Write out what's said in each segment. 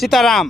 Sitaram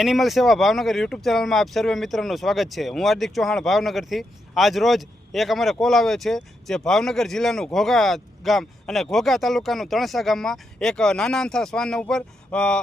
animal સેવા Bhavnagar YouTube ચેનલમાં આપ સર્વે મિત્રોનું સ્વાગત છે। હું હાર્દિક ચૌહાણ ભાવનગરથી। આજ રોજ એક અમારે કોલ આવ્યો છે જે ભાવનગર જિલ્લાનું ઘોઘા ગામ અને ઘોઘા તાલુકાનું તણસા ગામમાં એક નાના અમથા શ્વાન ઉપર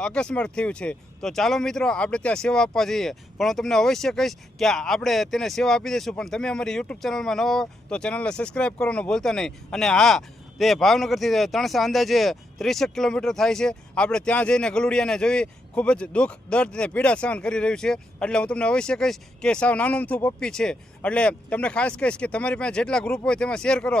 અકસ્માત થયું છે। તો ચાલો મિત્રો આપણે ત્યાં સેવા આપવા જઈએ, પણ હું તમને અવશ્ય કહીશ કે આપણે તેને સેવા આપી દઈશું, પણ તમે અમારી યુટ્યુબ ચેનલમાં નવા હો તો ચેનલને સબસ્ક્રાઈબ કરવાનું ભૂલતા નહીં। અને હા, તે ભાવનગરથી તણસા અંદાજે 30 કિલોમીટર થાય છે। આપણે ત્યાં જઈને ગલુડિયાને જોઈ ખૂબ જ દુઃખ, દર્દ અને પીડા સહન કરી રહ્યું છે। એટલે હું તમને અવશ્ય કહીશ કે સાવ નાનું અમથું પપ્પી છે, એટલે તમને ખાસ કહીશ કે તમારી પાસે જેટલા ગ્રુપ હોય તેમાં શેર કરો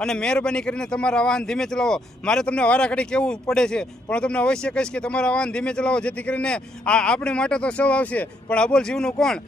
અને મહેરબાની કરીને તમારા વાહન ધીમે ચલાવો। મારે તમને વારાઘડી કહેવું પડે છે, પણ હું તમને અવશ્ય કહીશ કે તમારા વાહન ધીમે ચલાવો, જેથી કરીને આપણી માટે તો સૌ આવશે, પણ અબોલ જીવનું કોણ।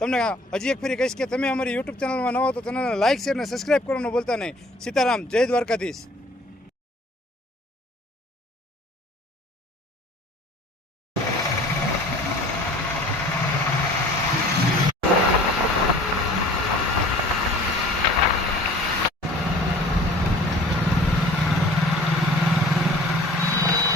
તમને હજી એક ફરી કહીશ કે તમે અમારી યુટ્યુબ ચેનલમાં નવા તો ચેનલને લાઇક, શેર અને સબસ્ક્રાઈબ કરવાનું ભૂલતા નહીં। સીતારામ, જય દ્વારકાધીશ।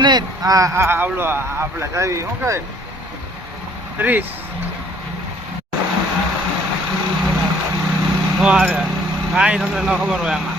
એને આવડો આપણા ગાવી શું કહે 30 કાંઈ તમને ન ખબર હોય આમાં।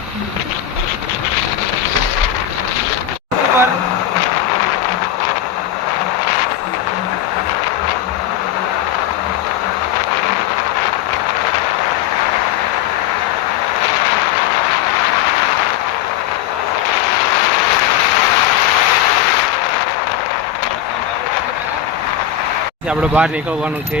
આપણે બહાર નીકળવાનું છે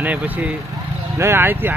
અને પછી નહીં અહીંથી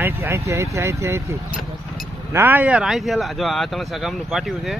ના યાર અહીંથી જો આ તણસા ગામનું પાટિયું છે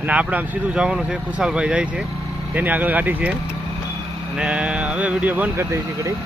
અને આપણે આમ સીધું જવાનું છે। કુશાલભાઈ જાય છે, તેની આગળ ગાડી છે અને હવે વિડીયો બંધ કરી દઈએ છીએ ઘડી।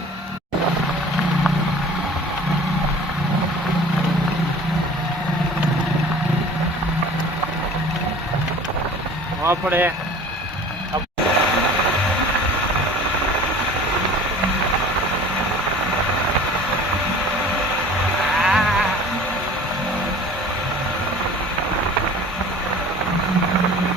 આપણે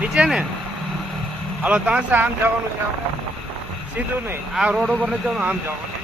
નીચે ને હાલો તણસા આમ જવાનું છે, આપણે સીધું નહીં, આ રોડ ઉપર નથી જવાનું, આમ જવાનું છે।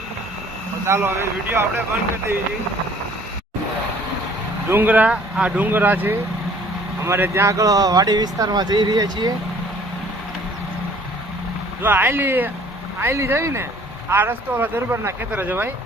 તો ચાલો હવે વિડીયો આપણે બંધ કરી દઈએ છીએ। આ ડુંગરા છે, અમારે ત્યાં આગળ વાડી વિસ્તારમાં જઈ રહ્યા છીએ। જો આયલી જવી ને આ રસ્તો દરબારના ખેતરે જવાય।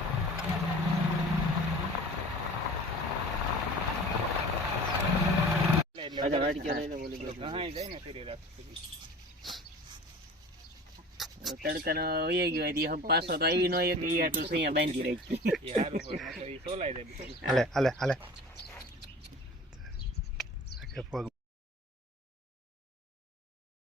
તડકા નો વહી ગયો પાછો તો આવી નો આટલું અહીંયા બાંધી રાખી।